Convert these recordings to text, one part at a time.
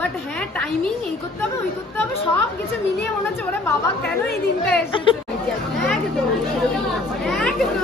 But হ্যাঁ timing এই করতে হবে ওই করতে হবে সব কিছু মিলিয়ে মনে হচ্ছে ওরে বাবা কেন এই দিনটা এসেছে। একদম একদম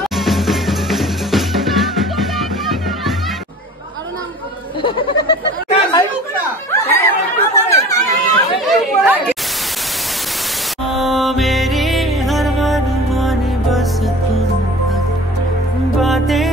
আরো নাম मेरी हर मनमानी बस तुम बातें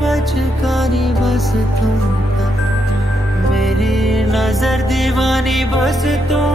बचकानी बस तुम मेरी नजर दीवानी बस तुम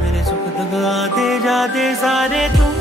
मेरे सुख दुख आते जाते सारे तुम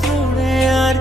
सोने यार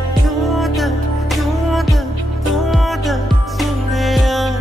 सोने यार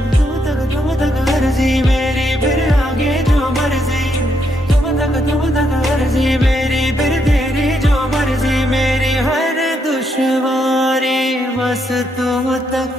तुम तक मर्जी मेरी फिर आगे जो मर्जी तुम तक मर्जी मेरी फिर तेरी जो मर्जी मेरी हर दुश्वारी बस तुम तक।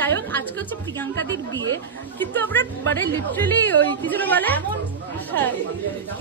যাই হোক আজকে হচ্ছে প্রিয়াঙ্কাদির বিয়ে কিন্তু আমরা মানে লিটারালি ওই কি যেন বলে হ্যাঁ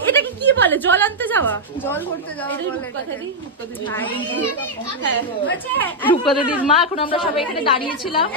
এটাকে কি বলে জল আনতে যাওয়া জল ভরতে যাওয়া রূপকাদির মা এখন আমরা সবাই এখানে দাঁড়িয়েছিলাম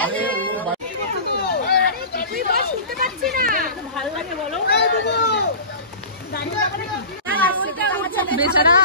বেচারা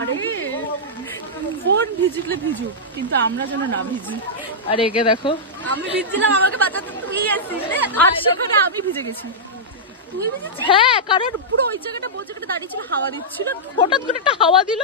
আরে ফোন ভিজলে ভিজুক কিন্তু আমরা যেন না ভিজি। আর একে দেখো আমি ভিজছিলাম আমাকে বাঁচাতে তুই আসছিলে আর সেখানে আমি ভিজে গেছি তুই ভিজেছিস হ্যাঁ কারণ পুরো ওই জায়গাটা ওই জায়গাটা দাঁড়িয়ে ছিল হাওয়া দিচ্ছিল হঠাৎ করে একটা হাওয়া দিল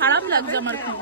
খারাপ লাগছে আমার খুব।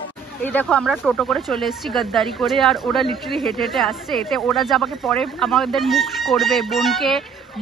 এই দেখো আমরা টোটো করে চলে এসেছি গদ্দারি করে আর ওরা লিটারালি হেঁটে হেঁটে আসছে এতে ওরা যে আমাকে পরে আমাদের মুখ করবে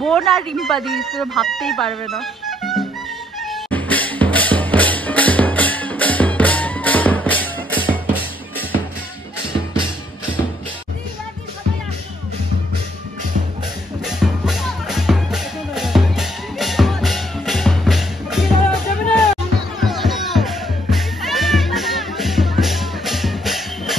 বোন আর রিম্পা দি ভাবতেই পারবে না।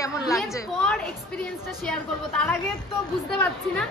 কেমন লাগছে পর এক্সপেরিয়েন্সটা শেয়ার করব তার আগে তো বুঝতে পারছি না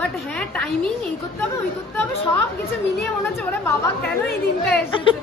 বাট হ্যাঁ টাইমিং এই করতে হবে ওই করতে হবে সব কিছু মিলিয়ে মনে হচ্ছে ওরে বাবা কেন এই দিনটা এসেছে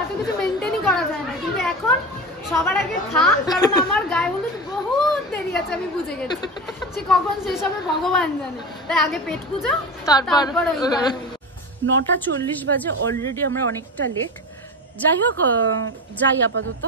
এত কিছু মেইনটেইনই করা যায় না কিন্তু এখন সবার আগে থাক কারণ আমার গায়ে হলুদ বহুত দেরি আছে আমি বুঝে গেছি সে কখন শেষ হবে ভগবান জানে তাই আগে পেট পূজা তারপর 9:40 বাজে অলরেডি আমরা অনেকটা লেট যাই হোক যাই আপাতত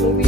ছবি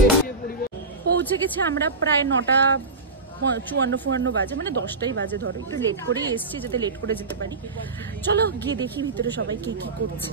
পৌঁছে গেছি আমরা প্রায় 9:54 বাজে, মানে 10টাই বাজে ধরো। একটু লেট করে এসছি যাতে লেট করে যেতে পারি। চলো গিয়ে দেখি ভিতরে সবাই কে কি করছে।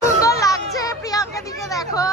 সুন্দর লাগছে প্রিয়াঙ্কা দিকে, দেখো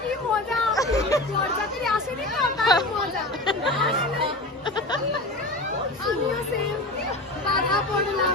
কি মজা, বরযাত্রী আসেনি তো তাই মজা। আমিও সেম বাধা পড়লাম।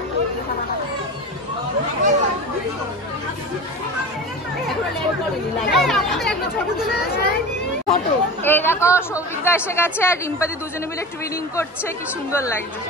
এই দেখো সৌভিকদা এসে গেছে আর রিম্পাদি দুজনে মিলে টুইনিং করছে, কি সুন্দর লাগছে।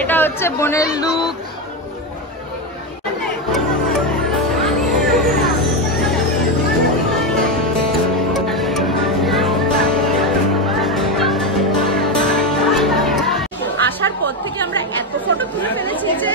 এটা হচ্ছে বোনের লুক। আসার পর থেকে আমরা এত ফটো তুলে ফেলেছি যে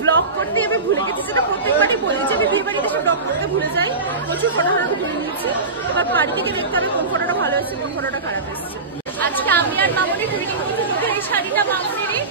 ব্লগ করতে আমি ভুলে গেছি, যেটা প্রত্যেকবারই বলি যে আমি বিয়ে বাড়িতে এসে ব্লগ করতে ভুলে যাই। প্রচুর ফটো তুলে নিয়েছি, এবার বাড়ি থেকে দেখতে হবে কোন ফটোটা ভালো এসেছে কোন ফটোটা খারাপ এসেছে। আজকে আমি আর মামুনি টুইনিং করতে যদি এই শাড়িটা মামুনিরই,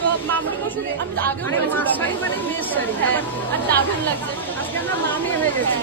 তো মামুনিকে শুধু আমি আগেও বলেছিলাম মানে মেয়ের শাড়ি, হ্যাঁ আর দারুণ লাগছে। আজকে আমরা মামি হয়ে গেছি।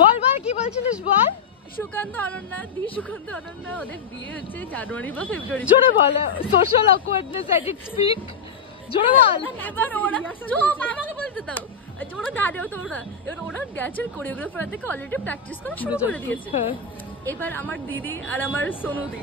বল বল কি বলছিলিস বল। সুকান্ত অনন্যা, সুকান্ত অনন্যা ওদের বিয়ে হচ্ছে জানুয়ারি বা ফেব্রুয়ারি। জোরে বল, social awkwardness at it's pick. জোরে বল। এবার ওরা চুপ, আমাকে বলতে দাও। ওরা দাঁড়িয়েও তো এবার ওরা ড্যান্সের কোরিওগ্রাফার থেকে অলরেডি প্র্যাকটিস করা শুরু করে দিয়েছে। এবার আমার দিদি আর আমার সোনুদি,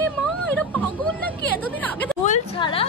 এ মা এটা পাগল নাকি, এতদিন আগে বল ছাড়া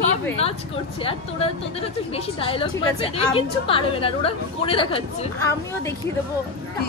সব নাচ করছে আর তোদের হচ্ছে বেশি ডায়লগ বলছে, কিছু পারবে না, ওরা করে দেখাচ্ছে। আমিও দেখিয়ে দেবো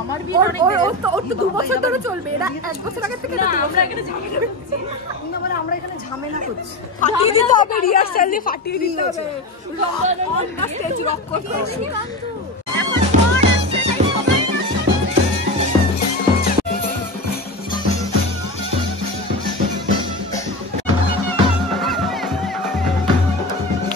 আমার বিয়ে অনেক ওর তো 2 বছর ধরে চলবে, এরা 1 বছর আগে থেকে আমরা এখানে আমরা এখানে ঝামেলা করছি, ফাটিয়ে দিতে হবে, রিহার্সাল দিয়ে ফাটিয়ে দিতে হবে, অন দা স্টেজ রক করতে হবে। এখন পর আসছে তাই সবাই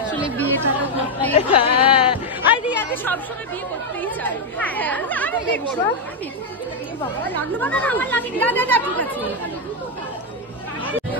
আসলে বিয়েটা তো করতেই, আর রিয়াকে সবসময় বিয়ে করতেই চাই।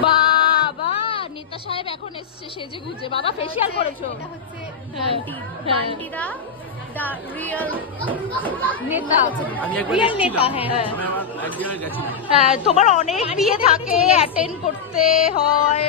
বাবা নেতা সাহেব এখন এসছে সেজে গুজে। বাবা ফেসিয়াল করেছো? এটা হচ্ছে বান্টি দা দা রিয়েল নেতা, রিয়েল নেতা। হ্যাঁ হ্যাঁ, তোমার অনেক বিয়ে থাকে, অ্যাটেন্ড করতে হয়।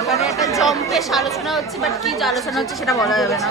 এখানে একটা জম্পেশ আলোচনা হচ্ছে, বাট কি আলোচনা হচ্ছে সেটা বলা যাবে না।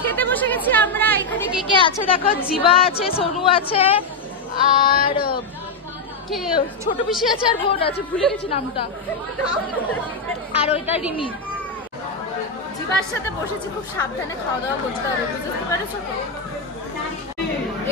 খেতে বসে গেছি আমরা। এখানে কে কে আছে দেখো, জিবা আছে, সোনু আছে, আর কে ছোট পিসি আছে, আর বোন আছে, ভুলে গেছি নামটা, আর ওইটা রিমি। জিবার সাথে বসেছি, খুব সাবধানে খাওয়া দাওয়া করতে হবে, বুঝতে পেরেছো?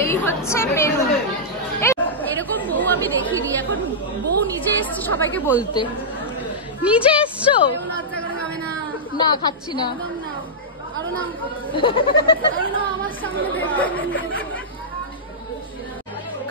এই হচ্ছে মেনু। এরকম বউ আমি দেখিনি, এখন বউ নিজে এসছে সবাইকে বলতে। নিজে এসছো? না খাচ্ছি না।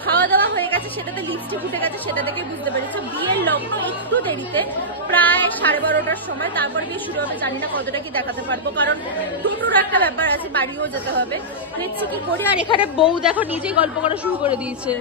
খাওয়া দাওয়া হয়ে গেছে, সেটাতে লিপস্টিক উঠে গেছে, সেটা দেখে বুঝতে পেরেছি বিয়ের লগ্ন একটু দেরিতে, প্রায় 12:30টার সময়, তারপর বিয়ে শুরু হবে। জানি না কতটা কি দেখাতে পারবো, কারণ টুটুর একটা ব্যাপার আছে, বাড়িও যেতে হবে। দেখছি কি করি। আর এখানে বউ দেখো নিজেই গল্প করা শুরু করে দিয়েছে।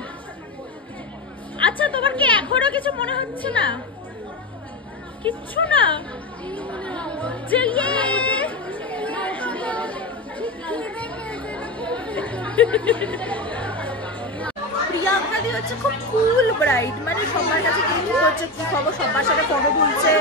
আচ্ছা তোমার কি এখনো কিছু মনে হচ্ছে না? কিচ্ছু না? যে প্রিয়াঙ্কা দি হচ্ছে খুব কুল ব্রাইড, মানে সবার কাছে কি হচ্ছে, কি খবর, সবার সাথে ফটো তুলছে,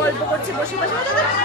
গল্প করছে বসে বসে,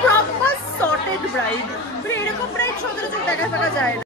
প্রপার সর্টেড ব্রাইড। মানে এরকম ব্রাইড সচরাচর দেখা ফাঁকা যায় না।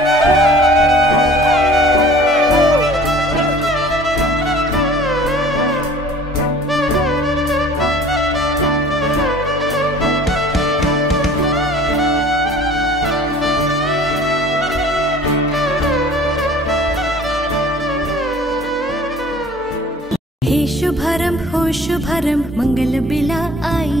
शुभारंभ हो शुभारंभ मंगल बिला आई,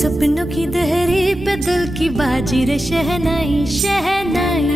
सपनों की दहरी पे दिल की बाजी रे शहनाई शहनाई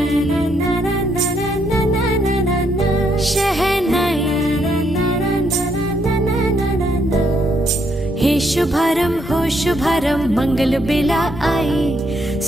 शहनाई। हे शुभारंभ हो शुभारंभ मंगल बिला आई,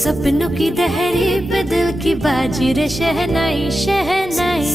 सपनों की दहरी पे दिल की बाजी रे शहनाई शहनाई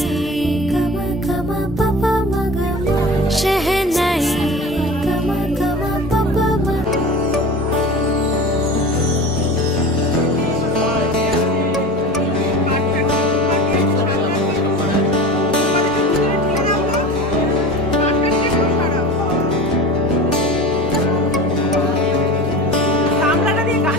शहनाई।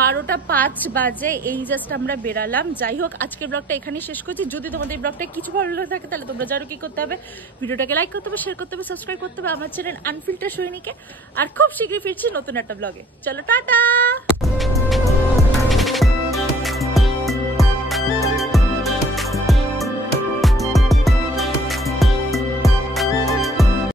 বারোটা 5 বাজে, এই জাস্ট আমরা বেরালাম। যাই হোক, আজকের ব্লগটা এখানেই শেষ করছি। যদি তোমাদের এই ব্লগটা কিছু ভালো লাগে থাকে তাহলে তোমরা জানো কি করতে হবে, ভিডিওটাকে লাইক করতে হবে, শেয়ার করতে হবে, সাবস্ক্রাইব করতে হবে আমার চ্যানেল আনফিল্টার সৈনিকে। আর খুব শীঘ্রই ফিরছি নতুন একটা ব্লগে। চলো টাটা।